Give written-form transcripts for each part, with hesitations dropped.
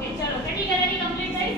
Okay ચલો કેટલી gallery complete થઈ?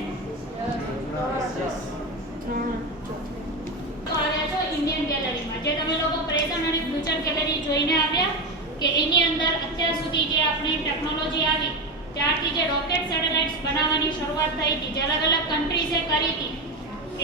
તો આવ્યા છો ઇન્ડિયન ગેલેરીમાં, જે તમે લોકો પ્રેઝન્ટ અને ફ્યુચર ગેલેરી જોઈને આવ્યા કે એની અંદર અત્યાર સુધી જે આપણી ટેકનોલોજી આવી ત્યારથી જે રોકેટ સેટેલાઇટ્સ બનાવવાની શરૂઆત થઈ હતી, જે અલગ અલગ કન્ટ્રીઝે કરી હતી,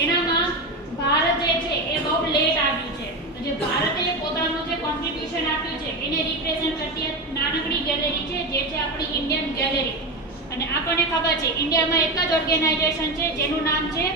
એનામાં ભારત જે છે એ બહુ લેટ આવ્યું છે. તો જે ભારતે પોતાનું જે કોન્ટ્રીબ્યુશન આપ્યું છે એને રિપ્રેઝન્ટ કરતી નાનકડી ગેલેરી છે, જે છે આપણી ઇન્ડિયન ગેલેરી. અને આપણને ખબર છે ઇન્ડિયામાં એક જ ઓર્ગેનાઇઝેશન છે જેનું નામ છે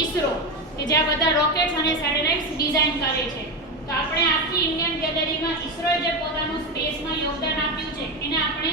ઈસરો, કે જ્યાં બધા રોકેટ્સ અને સેટેલાઇટ્સ ડિઝાઇન કરે છે. તો આપણે આખી ઇન્ડિયન ગેલેરીમાં ઈસરોએ જે પોતાનું સ્પેસમાં યોગદાન આપ્યું છે એને આપણે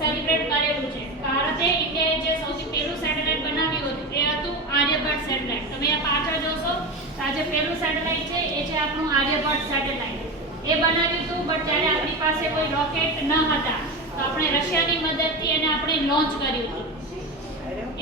સેલિબ્રેટ કરેલું છે. ભારતે ઇન્ડિયાએ જે સૌથી પહેલું સેટેલાઇટ બનાવ્યું હતું એ હતું આર્યભટ્ટ સેટેલાઇટ. તમે આ પાછળ જોશો તો આ જે પહેલું સેટેલાઇટ છે એ છે આપણું આર્યભટ્ટ સેટેલાઇટ. એ બનાવ્યું હતું, બટ ત્યારે આપણી પાસે કોઈ રોકેટ ન હતા, તો આપણે રશિયાની મદદથી એને આપણે લોન્ચ કર્યું હતું.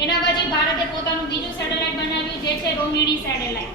એના પછી ભારતે પોતાનું બીજું સેટેલાઇટ બનાવ્યું જે છે રોહિણી સેટેલાઇટ.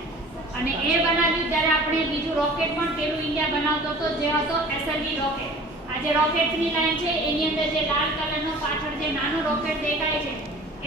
અને એ બનાવ્યું ત્યારે આપણે બીજું રોકેટ પણ પેલું ઇન્ડિયા બનાવતો હતો, જે હતો એસએલવી રોકેટ. આ જે રોકેટની લાઈન છે એની અંદર જે લાલ કલરનો પાછળ જે નાનો રોકેટ દેખાય છે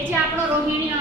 એ છે આપણો રોહિણી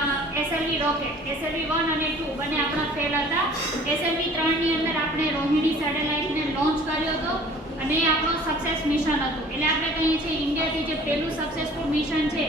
એસએલવી રોકેટ. એસએલવી 1 અને 2 બંને આપણા ફેલ હતા. એસએલવી 3 ની અંદર આપણે રોહિણી સેટેલાઇટને લોન્ચ કર્યો હતો અને એ આપણો સક્સેસ મિશન હતું. એટલે આપણે કહીએ છીએ ઇન્ડિયાથી જે પહેલું સક્સેસફુલ મિશન છે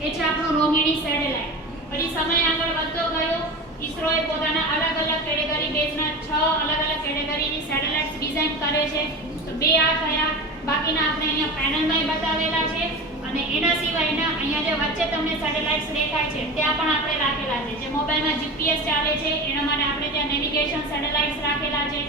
એ છે આપણું રોહિણી સેટેલાઇટ. પછી સમય આગળ વધતો ગયો, ઈસરોએ પોતાના અલગ અલગ કેટેગરી બેઝના 6 અલગ અલગ કેટેગરીની સેટેલાઇટ્સ ડિઝાઇન કરે છે. તો બે આ થયા, બાકીના આપણે અહીંયા પેનલમાં બતાવેલા છે. અને એના સિવાયના અહીંયા જે વચ્ચે તમને સેટેલાઇટ્સ દેખાય છે ત્યાં પણ આપણે રાખેલા છે. જે મોબાઈલમાં જીપીએસ ચાલે છે એના માટે આપણે ત્યાં નેવિગેશન સેટેલાઇટ્સ રાખેલા છે.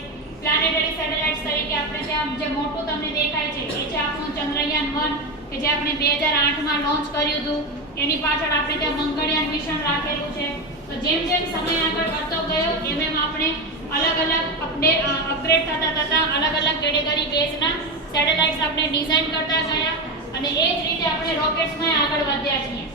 પ્લાનેટરી સેટેલાઇટ્સ તરીકે આપણે ત્યાં જે મોટું તમને દેખાય છે એ છે આપણું ચંદ્રયાન 1, કે જે આપણે 2008માં લોન્ચ કર્યું હતું. એની પાછળ આપણે ત્યાં મંગળયાન મિશન રાખેલું છે. તો જેમ જેમ સમય આગળ વધતો ગયો એમ એમ આપણે અલગ અલગ અપગ્રેડ થતા અલગ અલગ કેટેગરી બેઝના સેટેલાઇટ્સ આપણે ડિઝાઇન કરતા ગયા અને એ જ રીતે આપણે રોકેટ્સમાં આગળ વધ્યા છીએ.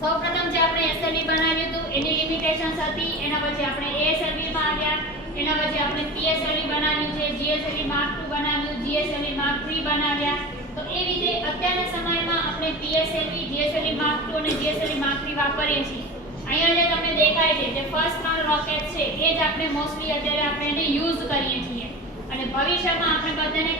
સૌપ્રથમ જે આપણે એસએલવી બનાવ્યું હતું એની લિમિટેશન્સ હતી, એના પછી આપણે એએસએલવીમાં આવ્યા, એના પછી આપણે પીએસએલવી બનાવ્યું છે, જીએસએલવી માર્ક 2 બનાવ્યું, જીએસએલવી માર્ક 3 બનાવ્યા. તો એ રીતે અત્યારના સમયમાં આપણે પીએસએલવી, જીએસએલવી માર્ક 2 અને જીએસએલવી માર્ક 3 વાપરીએ છીએ. અહીંયા જે તમને દેખાય છે જે ફર્સ્ટ 3 રોકેટ છે એ જ આપણે મોસ્ટલી અત્યારે આપણે એને યુઝ કરીએ છીએ. અને ભવિષ્યમાં આપણે બધાને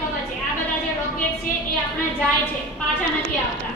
ખબર છે આ બધા જે રોકેટ છે એ આપણા જાય છે, પાછા નથી આવતા,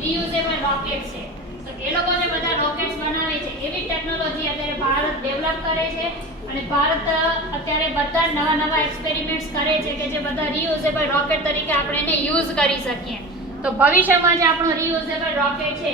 રીયુઝેબલ રોકેટ છે. તો એ લોકો જે બધા રોકેટ્સ બનાવે છે એવી ટેકનોલોજી અત્યારે ભારત ડેવલપ કરે છે. અને ભારત અત્યારે બધા નવા એક્સપેરિમેન્ટ્સ કરે છે કે જે બધા રીયુઝેબલ રોકેટ તરીકે આપણે એને યુઝ કરી શકીએ. તો ભવિષ્યમાં જે આપણો રીયુઝેબલ રોકેટ છે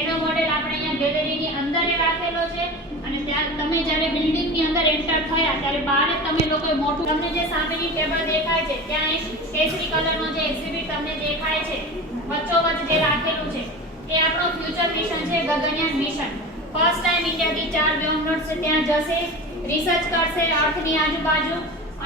એનો મોડેલ આપણે અહીંયા ગેલેરીની અંદર રાખેલો છે. અને ત્યાં તમે જ્યારે બિલ્ડિંગની અંદર એન્ટર થયા ત્યારે બહાર તમે લોકોએ મોટું તમને જે સામેની ટેબલ દેખાય છે ત્યાં એક કેસરી કલરનો જે એક્ઝિબિટ તમને દેખાય છે વચ્ચોવચ્ચ જે રાખેલું છે એ આપણો ફ્યુચર મિશન છે, ગગનયાન મિશન. ફર્સ્ટ ટાઈમ ઇન્ડિયાથી 4 વ્યોમનૌટ્સ ત્યાં જશે, રિસર્ચ કરશે અર્થની આજુબાજુ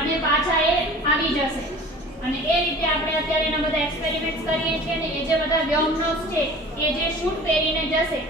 અને પાછા એ આવી જશે. અને એ રીતે આપણે અત્યારે એના બધા એક્સપેરિમેન્ટ્સ કરીએ છીએ. અને એ જે બધા વ્યોમનૌટ્સ છે એ જે શૂટ પહેરીને જશે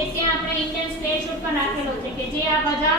એ ત્યાં આપણે ઇન્ડિયન સ્પેસ શૂટ પણ રાખેલો છે કે જે આ બધા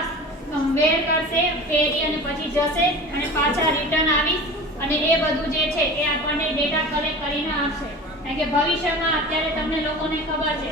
વેર કરશે, પહેરી અને પછી જશે અને પાછા રિટર્ન આવી અને એ બધું જે છે એ આપણને ડેટા કલેક્ટ કરીને આપશે. કારણ કે ભવિષ્યમાં અત્યારે તમને લોકોને ખબર છે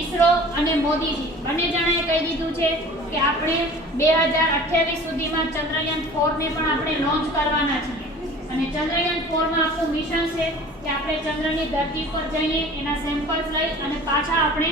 ઈસરો અને મોદીજી બંને જણાએ કહી દીધું છે કે આપણે 2028 સુધીમાં ચંદ્રયાન 4 ને પણ આપણે લોન્ચ કરવાના છીએ. અને ચંદ્રયાન 4 માં આપણું મિશન છે કે આપણે ચંદ્રની ધરતી પર જઈએ, એના સેમ્પલ્સ લઈ અને પાછા આપણે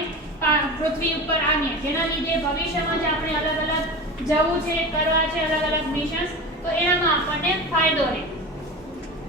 પૃથ્વી ઉપર આવીએ. જેના લીધે ભવિષ્યમાં જે આપણે અલગ અલગ જવું છે, કરવા છે અલગ અલગ મિશન્સ, તો એનામાં આપણને ફાયદો રહે.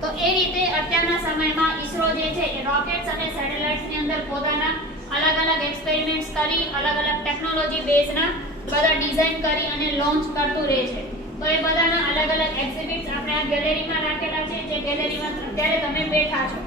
તો એ રીતે અત્યારના સમયમાં ઈસરો જે છે એ રોકેટ્સ અને સેટેલાઇટ્સની અંદર પોતાના અલગ અલગ એક્સપેરિમેન્ટ્સ કરી અલગ અલગ ટેકનોલોજી બેઝના બધા ડિઝાઇન કરી અને લોન્ચ કરતું રહે છે. તો એ બધાના અલગ અલગ એક્ઝિબિટ્સ આપણે આ ગેલેરીમાં રાખેલા છે. જે ગેલેરીમાં અત્યારે તમે બેઠા છો,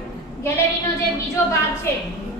ગેલેરીનો જે બીજો ભાગ છે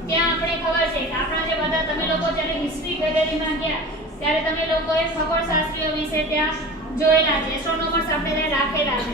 ત્યાં આપણે ખબર છે કે આપણા જે બધા તમે લોકો જ્યારે હિસ્ટ્રી ગેલેરીમાં ગયા ત્યારે તમે લોકોએ ખગોળશાસ્ત્રીઓ વિશે ત્યાં જોયેલા છે, એસ્ટ્રોનોમર્સ આપણે ત્યાં રાખેલા છે.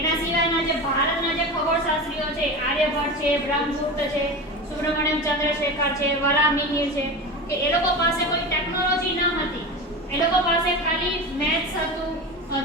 એના સિવાયના જે ભારતના જે ખગોળશાસ્ત્રીઓ છે, આર્યભટ્ટ છે, બ્રહ્મગુપ્ત છે, સુબ્રમણ્યમ ચંદ્રશેખર છે, વરાહમિહિર છે, કે એ લોકો પાસે કોઈ ટેકનોલોજી ન હતી. એ લોકો પાસે ખાલી મેથ્સ હતું,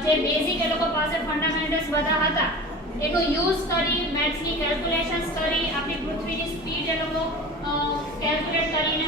જે બેઝિક એ લોકો પાસે ફંડામેન્ટલ્સ બધા હતા એનો યુઝ કરી મેથ્સની કેલ્ક્યુલેશન્સ કરી આપણી પૃથ્વીની સ્પીડ એ લોકો કેલ્ક્યુલેટ કરીને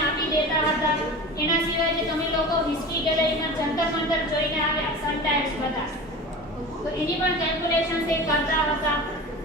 એના સિવાય જે તમે લોકો હિસ્ટ્રી ગેલેરીમાં જંતર મંતર જોઈને આવ્યા સન ટાયર્સ બધા, તો એની પણ કેલ્ક્યુલેશન્સ એ કરતા હતા.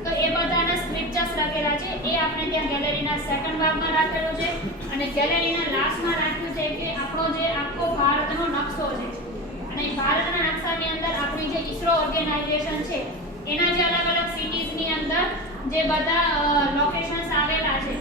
તો એ બધાના સ્ક્રિપ્ચર્સ લખેલા છે, એ આપણે ત્યાં ગેલેરીના સેકન્ડ ભાગમાં રાખેલું છે. અને ગેલેરીના લાસ્ટમાં રાખ્યું છે કે આપણો જે આખો ભારતનો નકશો છે, અને ભારતના નકશાની અંદર આપણી જે ઇસરો ઓર્ગેનાઇઝેશન છે એના જે અલગ અલગ સિટીઝની અંદર જે બધા લોકેશન્સ આવેલા છે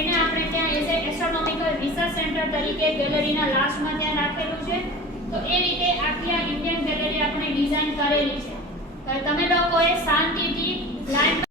એને આપણે ત્યાં as a astronomical research centre તરીકે ગેલેરીના લાસ્ટમાં ત્યાં રાખેલું છે. તો એ રીતે આખી આ ઇન્ડિયન ગેલેરી આપણે ડિઝાઇન કરેલી છે. તો તમે લોકોએ શાંતિથી લાઈન